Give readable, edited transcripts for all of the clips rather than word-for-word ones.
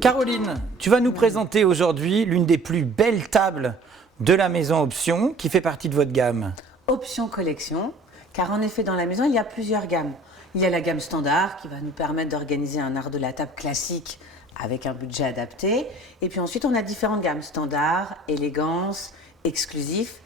Caroline, tu vas nous présenter aujourd'hui l'une des plus belles tables de la maison Option qui fait partie de votre gamme. Option collection, car en effet dans la maison il y a plusieurs gammes. Il y a la gamme standard qui va nous permettre d'organiser un art de la table classique avec un budget adapté. Et puis ensuite on a différentes gammes, standard, élégance, exclusif.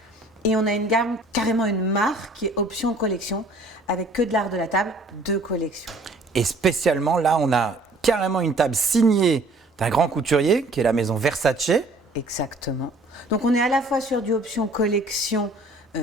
Et on a une gamme, carrément une marque qui est Option collection avec que de l'art de la table de collection. Et spécialement là on a carrément une table signée d'un grand couturier qui est la maison Versace. Exactement. Donc on est à la fois sur du Option collection,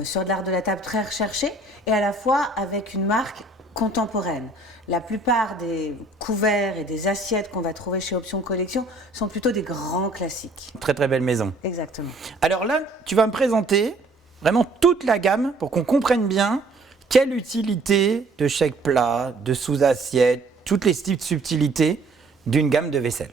sur de l'art de la table très recherché, et à la fois avec une marque contemporaine. La plupart des couverts et des assiettes qu'on va trouver chez Option collection sont plutôt des grands classiques. Très très belle maison. Exactement. Alors là, tu vas me présenter vraiment toute la gamme pour qu'on comprenne bien quelle utilité de chaque plat, de sous-assiette, toutes les petites subtilités d'une gamme de vaisselle.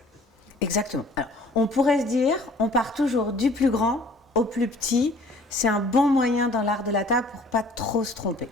Exactement. Alors, on pourrait se dire, on part toujours du plus grand au plus petit. C'est un bon moyen dans l'art de la table pour pas trop se tromper.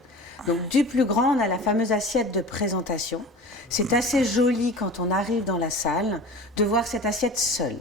Donc du plus grand, on a la fameuse assiette de présentation. C'est assez joli quand on arrive dans la salle de voir cette assiette seule.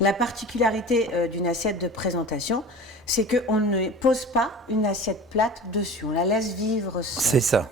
La particularité d'une assiette de présentation, c'est qu'on ne pose pas une assiette plate dessus, on la laisse vivre seule. C'est ça.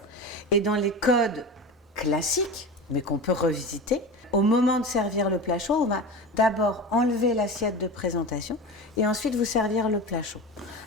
Et dans les codes classiques, mais qu'on peut revisiter, au moment de servir le plat chaud, on va d'abord enlever l'assiette de présentation et ensuite vous servir le plat chaud.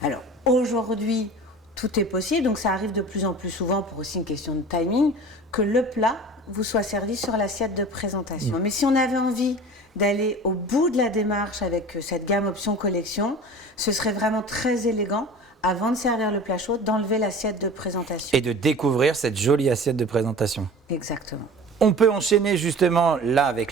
Alors aujourd'hui, tout est possible, donc ça arrive de plus en plus souvent pour aussi une question de timing, que le plat vous soit servi sur l'assiette de présentation. Mais si on avait envie d'aller au bout de la démarche avec cette gamme Option collection, ce serait vraiment très élégant, avant de servir le plat chaud, d'enlever l'assiette de présentation. Et de découvrir cette jolie assiette de présentation. Exactement. On peut enchaîner justement là avec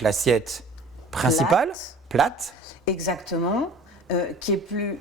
l'assiette principale, plate. Exactement, qui est plus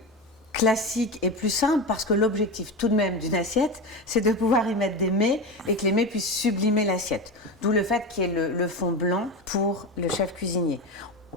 classique et plus simple parce que l'objectif tout de même d'une assiette, c'est de pouvoir y mettre des mets et que les mets puissent sublimer l'assiette. D'où le fait qu'il y ait le fond blanc pour le chef cuisinier.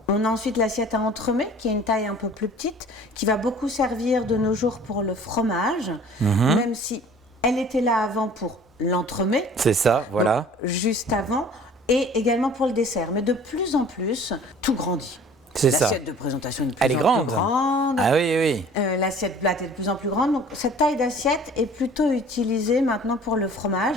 On a ensuite l'assiette à entremets qui est une taille un peu plus petite, qui va beaucoup servir de nos jours pour le fromage, même si elle était là avant pour l'entremet. C'est ça, voilà. Donc, juste avant, et également pour le dessert. Mais de plus en plus, tout grandit. C'est ça. L'assiette de présentation est de plus Elle est en grande. plus grande. Ah oui, oui. L'assiette plate est de plus en plus grande. Donc cette taille d'assiette est plutôt utilisée maintenant pour le fromage.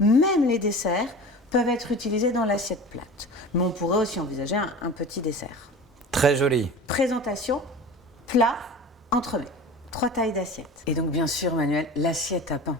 Même les desserts peuvent être utilisés dans l'assiette plate. Mais on pourrait aussi envisager un petit dessert. Très joli. Présentation, plat, entremets. 3 tailles d'assiette. Et donc bien sûr, Manuel, l'assiette à pain.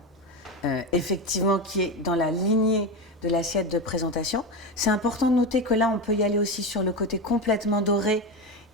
Effectivement, qui est dans la lignée de l'assiette de présentation. C'est important de noter que là, on peut y aller aussi sur le côté complètement doré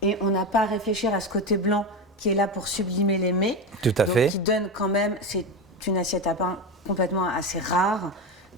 et on n'a pas à réfléchir à ce côté blanc qui est là pour sublimer les mets. Tout à fait. Qui donne quand même, c'est une assiette à pain complètement assez rare.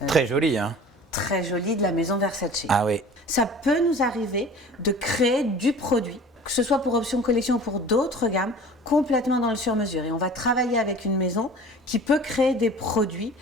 Très jolie, hein. Très jolie de la maison Versace. Ah oui. Ça peut nous arriver de créer du produit, que ce soit pour Option collection ou pour d'autres gammes, complètement dans le sur-mesure. Et on va travailler avec une maison qui peut créer des produits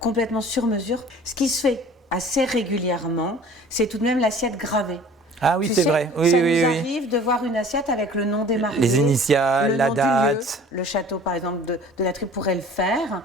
complètement sur-mesure. Ce qui se fait assez régulièrement, c'est tout de même l'assiette gravée. Ah oui, c'est vrai. Oui, ça oui, nous oui. arrive de voir une assiette avec le nom des mariés, Les initiales, le la nom date. du lieu, le château par exemple de la tribu pourrait le faire.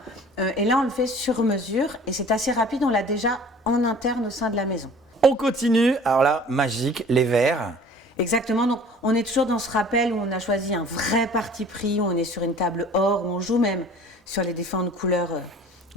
Et là, on le fait sur mesure et c'est assez rapide. On l'a déjà en interne au sein de la maison. On continue. Alors là, magique, les verres. Exactement, donc on est toujours dans ce rappel où on a choisi un vrai parti pris, où on est sur une table or, où on joue même sur les différentes couleurs.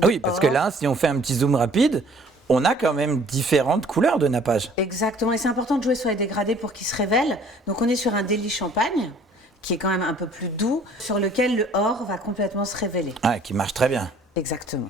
Ah oui, parce que là, si on fait un petit zoom rapide, on a quand même différentes couleurs de nappage. Exactement, et c'est important de jouer sur les dégradés pour qu'ils se révèlent. Donc on est sur un délit champagne, qui est quand même un peu plus doux, sur lequel le or va complètement se révéler. Ah, qui marche très bien. Exactement.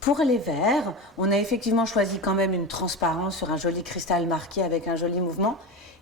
Pour les verres, on a effectivement choisi quand même une transparence sur un joli cristal marqué avec un joli mouvement,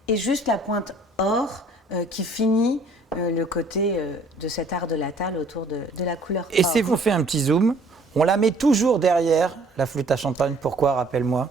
et juste la pointe or qui finit le côté de cet art de la table autour de la couleur or. Et si vous faites un petit zoom, on la met toujours derrière la flûte à champagne. Pourquoi, rappelle-moi?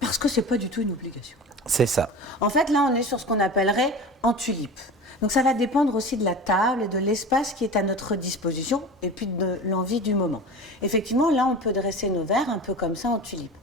Parce que c'est pas du tout une obligation. C'est ça. En fait, là, on est sur ce qu'on appellerait en tulipe. Donc ça va dépendre aussi de la table et de l'espace qui est à notre disposition et puis de l'envie du moment. Effectivement, là, on peut dresser nos verres un peu comme ça en tulipe.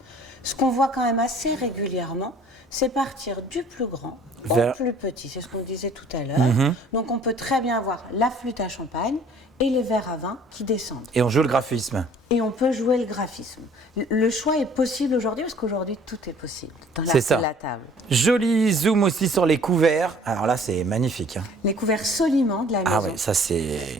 Ce qu'on voit quand même assez régulièrement, c'est partir du plus grand au plus petit. C'est ce qu'on disait tout à l'heure. Donc on peut très bien avoir la flûte à champagne et les verres à vin qui descendent. Et on joue le graphisme. Et on peut jouer le graphisme. Le choix est possible aujourd'hui parce qu'aujourd'hui tout est possible dans C'est ça. la table. Joli zoom aussi sur les couverts. Alors là, c'est magnifique. Hein. Les couverts Soliman de la maison. Ah ouais, ça c'est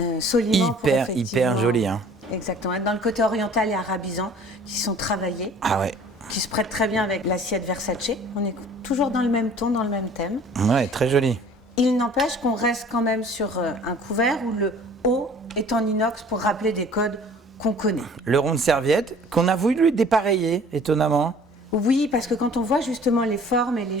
Soliman pour hyper effectivement- joli. Hein. Exactement. Dans le côté oriental et arabisant qui sont travaillés, Ah ouais. qui se prêtent très bien avec l'assiette Versace. On est toujours dans le même ton, dans le même thème. Ouais, très joli. Il n'empêche qu'on reste quand même sur un couvert où le haut est en inox pour rappeler des codes qu'on connaît. Le rond de serviette qu'on a voulu dépareiller, étonnamment. Oui, parce que quand on voit justement les formes et les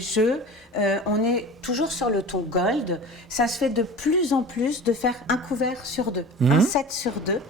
jeux, on est toujours sur le ton gold. Ça se fait de plus en plus de faire un couvert sur deux, un set sur deux,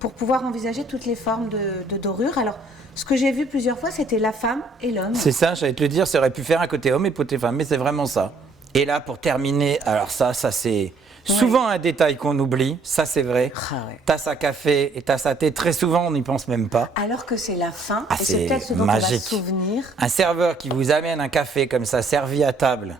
pour pouvoir envisager toutes les formes de dorure. Alors, ce que j'ai vu plusieurs fois, c'était la femme et l'homme. C'est ça, j'allais te le dire, ça aurait pu faire un côté homme et côté femme, mais c'est vraiment ça. Et là, pour terminer, alors ça c'est souvent un détail qu'on oublie, ça c'est vrai. Ah ouais. Tasse à café et tasse à thé, très souvent on n'y pense même pas. Alors que c'est la fin, Ah, et c'est c'est peut-être ce dont magique. on va se souvenir. Un serveur qui vous amène un café comme ça, servi à table,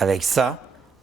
avec ça,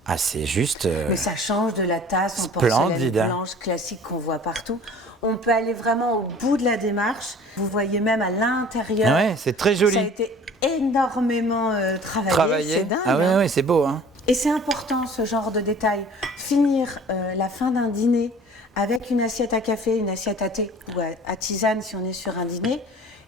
ah c'est juste... Mais ça change de la tasse en porcelaine Splendide, hein. blanche classique qu'on voit partout. On peut aller vraiment au bout de la démarche. Vous voyez même à l'intérieur. Ouais, c'est très joli. Ça a été énormément travaillé. Travailler. C'est dingue. Ah oui, hein. oui, c'est beau. Hein. Et c'est important ce genre de détail. Finir la fin d'un dîner avec une assiette à café, une assiette à thé ou à tisane si on est sur un dîner,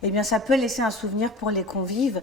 eh bien ça peut laisser un souvenir pour les convives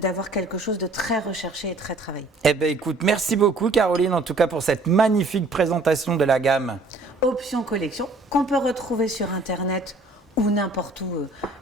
d'avoir quelque chose de très recherché et très travaillé. Eh bien écoute, merci beaucoup Caroline, en tout cas pour cette magnifique présentation de la gamme. Option collection qu'on peut retrouver sur internet ou n'importe où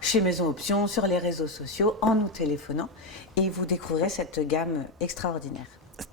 chez Maison Option, sur les réseaux sociaux, en nous téléphonant, et vous découvrirez cette gamme extraordinaire.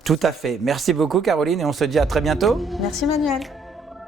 Tout à fait. Merci beaucoup Caroline et on se dit à très bientôt. Merci Manuel.